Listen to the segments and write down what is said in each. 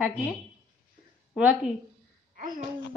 హకి వాకి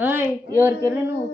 ఓయ్ ఎవరికెళ్ళి నువ్వు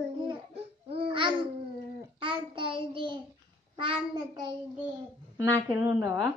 నాకెళ్ళి ఉండవా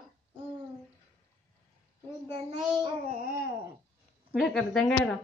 నీకు అర్థం కాదా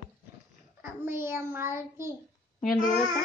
ఎందుకు పోతా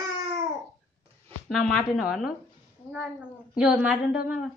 నా మాట విన్నావా నువ్వు ఎవరు మాట వింటావు మళ్ళా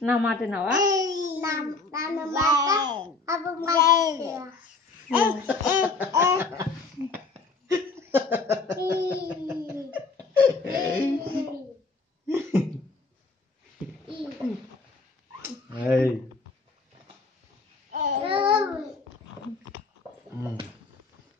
నా మాట విన్నావా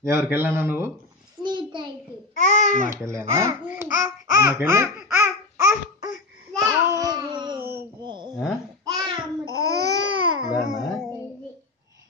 ఎవరికి వెళ్ళానా నువ్వు నాకెళ్ళానా నాకెళ్ళి లేనా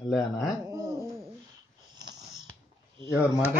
లేనా ఎవరు మాట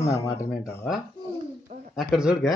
నా మాట వింటావా అక్కడ చూడుగా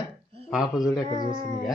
పాప చూడు అక్కడ చూస్తుందిగా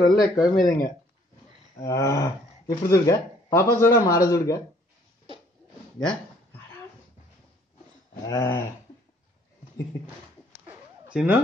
రొల్లే ఎక్కువ మీద ఇంకా ఇప్పుడు చూడుగా పాప చూడ మాడ చూడుగా చిన్ను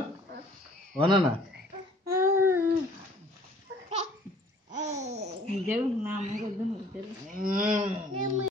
ఓనా నా అమ్మ వద్దు